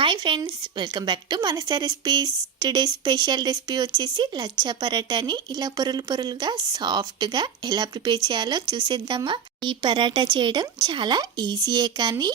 Hi friends, welcome back to Manasa recipes. Today special recipe వచ్చేసి లచ్చా పరాటాని ఇలా పొరులుగా సాఫ్ట్గా ఎలా ప్రిపేర్ చేయాలో చూసేద్దామా. ఈ పరాటా చేయడం చాలా ఈజీయే, కానీ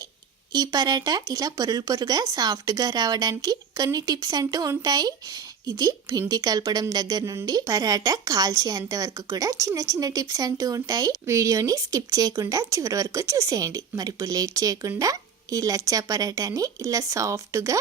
ఈ పరాటా ఇలా పొరులుగా సాఫ్ట్గా రావడానికి కొన్ని టిప్స్ అంటూ ఉంటాయి. ఇది పిండి కలపడం దగ్గర నుండి పరాటా కాల్చేంత వరకు కూడా చిన్న చిన్న టిప్స్ అంటూ ఉంటాయి. వీడియోని స్కిప్ చేయకుండా చివరి వరకు చూసేయండి. మరి ఇప్పుడు లేట్ చేయకుండా ఈ లచ్చా పరాటాని ఇలా సాఫ్ట్గా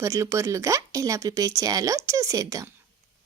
పొరులుగా ఎలా ప్రిపేర్ చేయాలో చూసేద్దాం.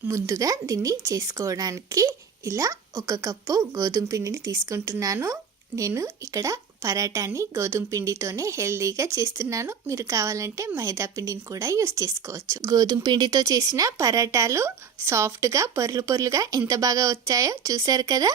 ముందుగా దీన్ని చేసుకోవడానికి ఇలా 1 కప్పు గోధుమ పిండిని తీసుకుంటున్నాను. నేను ఇక్కడ పరాటాని గోధుమ పిండితోనే హెల్దీగా చేస్తున్నాను. మీరు కావాలంటే మైదా పిండిని కూడా యూస్ చేసుకోవచ్చు. గోధుమ పిండితో చేసిన పరాటాలు సాఫ్ట్గా పొరులుగా ఎంత బాగా వచ్చాయో చూసారు కదా.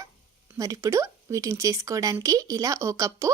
మరి ఇప్పుడు వీటిని చేసుకోవడానికి ఇలా 1 కప్పు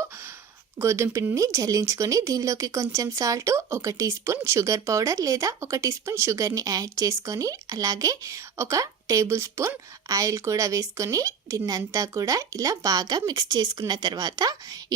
గోధుమ పిండిని జల్లించుకొని దీనిలోకి కొంచెం salt, 1 teaspoon sugar powder లేదా 1 టీ స్పూన్ షుగర్ని యాడ్ చేసుకొని, అలాగే 1 టేబుల్ స్పూన్ ఆయిల్ కూడా వేసుకొని దీన్నంతా కూడా ఇలా బాగా మిక్స్ చేసుకున్న తర్వాత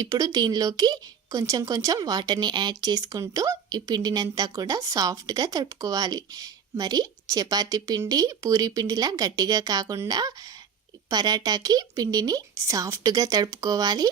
ఇప్పుడు దీనిలోకి కొంచెం వాటర్ని యాడ్ చేసుకుంటూ ఈ పిండినంతా కూడా సాఫ్ట్గా తడుపుకోవాలి. మరి చపాతీ పిండి, పూరీ పిండిలా గట్టిగా కాకుండా పరాటాకి పిండిని సాఫ్ట్గా తడుపుకోవాలి.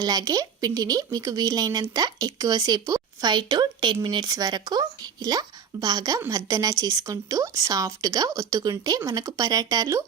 అలాగే పిండిని మీకు వీలైనంత ఎక్కువసేపు 5 to 10 మినిట్స్ వరకు ఇలా బాగా మద్దన చేసుకుంటూ సాఫ్ట్గా ఒత్తుకుంటే మనకు పరాటాలు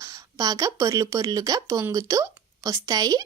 బాగా పొరులుగా పొంగుతూ వస్తాయి,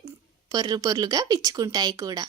పొరులుగా విచ్చుకుంటాయి కూడా.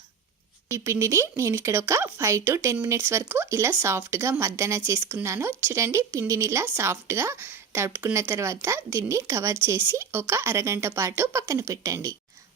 ఈ పిండిని నేను ఇక్కడ ఒక 5 to 10 మినిట్స్ వరకు ఇలా సాఫ్ట్గా మద్దన చేసుకున్నాను. చూడండి, పిండిని ఇలా సాఫ్ట్గా తడుపుకున్న తర్వాత దీన్ని కవర్ చేసి ఒక అరగంట పాటు పక్కన పెట్టండి.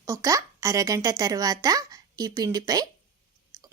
ఒక అరగంట తర్వాత ఈ పిండిపై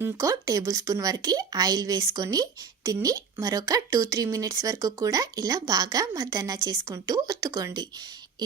ఇంకో టేబుల్ స్పూన్ వరకు ఆయిల్ వేసుకొని దీన్ని మరొక 2-3 మినిట్స్ వరకు కూడా ఇలా బాగా మద్దన చేసుకుంటూ ఒత్తుకోండి.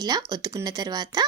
ఇలా ఒత్తుకున్న తర్వాత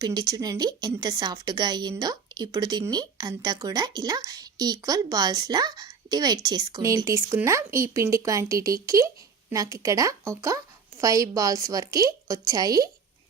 పిండి చూడండి ఎంత సాఫ్ట్గా అయ్యిందో. ఇప్పుడు దీన్ని అంతా కూడా ఇలా ఈక్వల్ బాల్స్లా డివైడ్ చేసుకోండి. నేను తీసుకున్న ఈ పిండి క్వాంటిటీకి నాకు ఇక్కడ ఒక 5 బాల్స్ వరకు వచ్చాయి.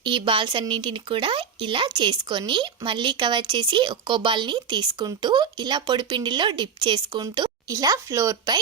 ఈ బాల్స్ అన్నింటిని కూడా ఇలా చేసుకొని మళ్ళీ కవర్ చేసి ఒక్కో బాల్ని తీసుకుంటూ ఇలా పొడిపిండిలో డిప్ చేసుకుంటూ ఇలా ఫ్లోర్పై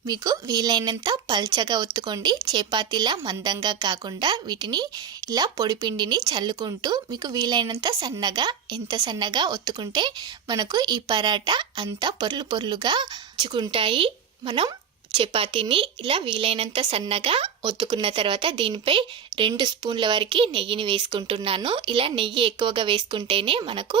మీకు వీలైనంత పల్చగా ఒత్తుకోండి. చపాతీలా మందంగా కాకుండా వీటిని ఇలా పొడిపిండిని చల్లుకుంటూ మీకు వీలైనంత సన్నగా, ఎంత సన్నగా ఒత్తుకుంటే మనకు ఈ పరాటా అంతా పొరులుగా వచ్చుకుంటాయి. మనం చపాతీని ఇలా వీలైనంత సన్నగా ఒత్తుకున్న తర్వాత దీనిపై 2 స్పూన్ల వరకు నెయ్యిని వేసుకుంటున్నాను. ఇలా నెయ్యి ఎక్కువగా వేసుకుంటేనే మనకు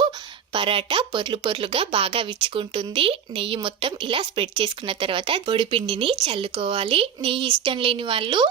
పరాటా పొరులుగా బాగా విచ్చుకుంటుంది. నెయ్యి మొత్తం ఇలా స్ప్రెడ్ చేసుకున్న తర్వాత పొడిపిండిని చల్లుకోవాలి. నెయ్యి ఇష్టం లేని వాళ్ళు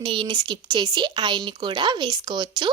నెయ్యిని స్కిప్ చేసి ఆయిల్ని కూడా వేసుకోవచ్చు.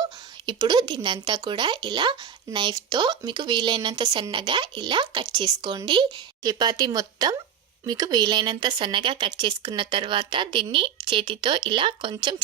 ఇప్పుడు దీన్నంతా కూడా ఇలా నైఫ్తో మీకు వీలైనంత సన్నగా ఇలా కట్ చేసుకోండి. చపాతీ మొత్తం మీకు వీలైనంత సన్నగా కట్ చేసుకున్న తర్వాత దీన్ని చేతితో ఇలా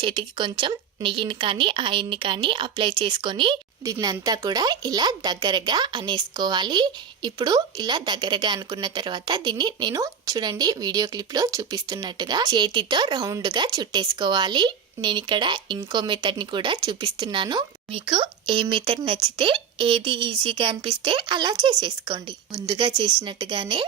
చేతికి కొంచెం నెయ్యిని కానీ ఆయిల్ని కానీ అప్లై చేసుకొని దీన్నంతా కూడా ఇలా దగ్గరగా అనేసుకోవాలి. ఇప్పుడు ఇలా దగ్గరగా అనుకున్న తర్వాత దీన్ని నేను చూడండి వీడియో క్లిప్లో చూపిస్తున్నట్టుగా చేతితో రౌండ్గా చుట్టేసుకోవాలి. నేను ఇక్కడ ఇంకో మెథడ్ని కూడా చూపిస్తున్నాను. మీకు ఏ మెథడ్ నచ్చితే, ఏది ఈజీగా అనిపిస్తే అలా చేసేసుకోండి. ముందుగా చేసినట్టుగానే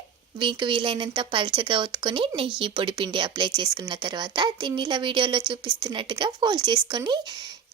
మీకు వీలైనంత పల్చగా ఒత్తుకొని నెయ్యి పొడిపిండి అప్లై చేసుకున్న తర్వాత దీన్ని ఇలా వీడియోలో చూపిస్తున్నట్టుగా ఫోల్డ్ చేసుకొని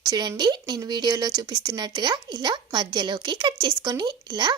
చూడండి, నేను వీడియోలో చూపిస్తున్నట్టుగా ఇలా మధ్యలోకి కట్ చేసుకొని ఇలా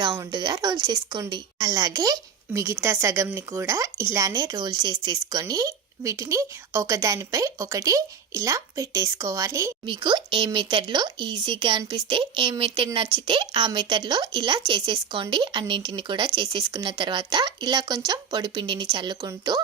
రౌండ్గా రోల్ చేసుకోండి. అలాగే మిగతా సగంని కూడా ఇలానే రోల్ చేసేసుకొని వీటిని ఒకదానిపై ఒకటి ఇలా పెట్టేసుకోవాలి. మీకు ఏ మెథడ్లో ఈజీగా అనిపిస్తే, ఏ మెథడ్ నచ్చితే ఆ మెథడ్లో ఇలా చేసేసుకోండి. అన్నింటిని కూడా చేసేసుకున్న తర్వాత ఇలా కొంచెం పొడిపిండిని చల్లుకుంటూ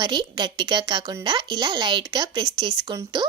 మరి గట్టిగా కాకుండా ఇలా లైట్గా ప్రెస్ చేసుకుంటూ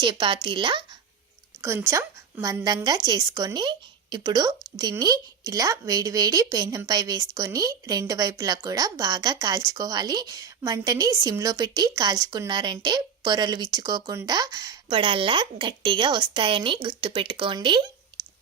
చపాతీలా కొంచెం మందంగా చేసుకొని ఇప్పుడు దీన్ని ఇలా వేడివేడి పెనంపై వేసుకొని 2 వైపులా కూడా బాగా కాల్చుకోవాలి. మంటని సిమ్లో పెట్టి కాల్చుకున్నారంటే పొరలు విచ్చుకోకుండా పొడల్లా గట్టిగా వస్తాయని గుర్తుపెట్టుకోండి.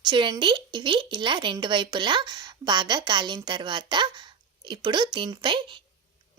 చూడండి, ఇవి ఇలా 2 వైపులా బాగా కాలిన తర్వాత ఇప్పుడు దీనిపై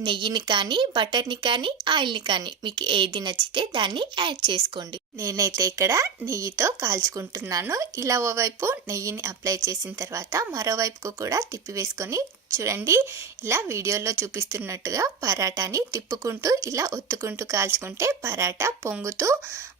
నెయ్యిని కానీ బటర్ని కానీ ఆయిల్ని కానీ మీకు ఏది నచ్చితే దాన్ని యాడ్ చేసుకోండి. నేనైతే ఇక్కడ నెయ్యితో కాల్చుకుంటున్నాను. ఇలా ఓవైపు నెయ్యిని అప్లై చేసిన తర్వాత మరోవైపుకు కూడా తిప్పివేసుకొని చూడండి, ఇలా వీడియోలో చూపిస్తున్నట్టుగా పరాటాని తిప్పుకుంటూ ఇలా ఒత్తుకుంటూ కాల్చుకుంటే పరాటా పొంగుతూ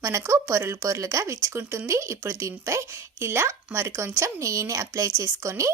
మనకు పొరలు పొరలుగా విచ్చుకుంటుంది. ఇప్పుడు దీనిపై ఇలా మరికొంచెం నెయ్యిని అప్లై చేసుకొని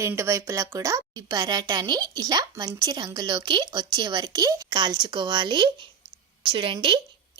రెండు వైపులా కూడా ఈ పరాటాని ఇలా మంచి రంగులోకి వచ్చే వరకు కాల్చుకోవాలి. చూడండి,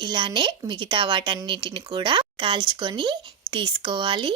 ఇలానే మిగతా వాటన్నిటిని కూడా కాల్చుకొని తీసుకోవాలి.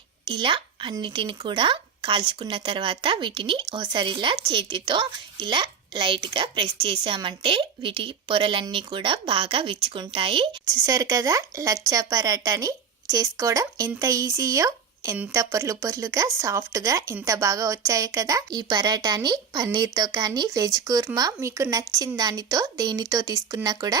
ఇలా అన్నిటిని కూడా కాల్చుకున్న తర్వాత వీటిని ఓసారి ఇలా చేతితో ఇలా లైట్గా ప్రెస్ చేసామంటే వీటి పొరలన్నీ కూడా బాగా విచ్చుకుంటాయి. చూసారు కదా, లచ్చా పరాటాని చేసుకోవడం ఎంత ఈజీయో, ఎంత పొరలు పొరలుగా సాఫ్ట్గా ఎంత బాగా వచ్చాయో కదా. ఈ పరాటాని పన్నీర్తో కానీ వెజ్ కుర్మా మీకు నచ్చిన దానితో దేనితో తీసుకున్నా కూడా,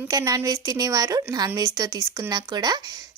ఇంకా నాన్ వెజ్ తినేవారు నాన్ వెజ్తో తీసుకున్నా కూడా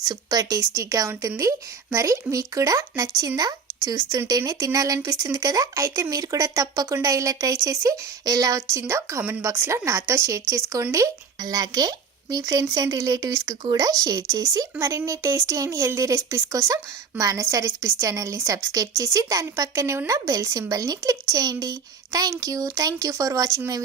సూపర్ టేస్టీగా ఉంటుంది. మరి మీకు కూడా నచ్చిందా? చూస్తుంటేనే తినాలనిపిస్తుంది కదా. అయితే మీరు కూడా తప్పకుండా ఇలా ట్రై చేసి ఎలా వచ్చిందో కామెంట్ బాక్స్లో నాతో షేర్ చేసుకోండి. అలాగే మీ ఫ్రెండ్స్ అండ్ రిలేటివ్స్కి కూడా షేర్ చేసి మరిన్ని టేస్టీ అండ్ హెల్దీ రెసిపీస్ కోసం మానస రెసిపీస్ ఛానల్ని సబ్స్క్రైబ్ చేసి దాని పక్కనే ఉన్న బెల్ సింబల్ని క్లిక్ చేయండి. Thank you for watching my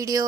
video.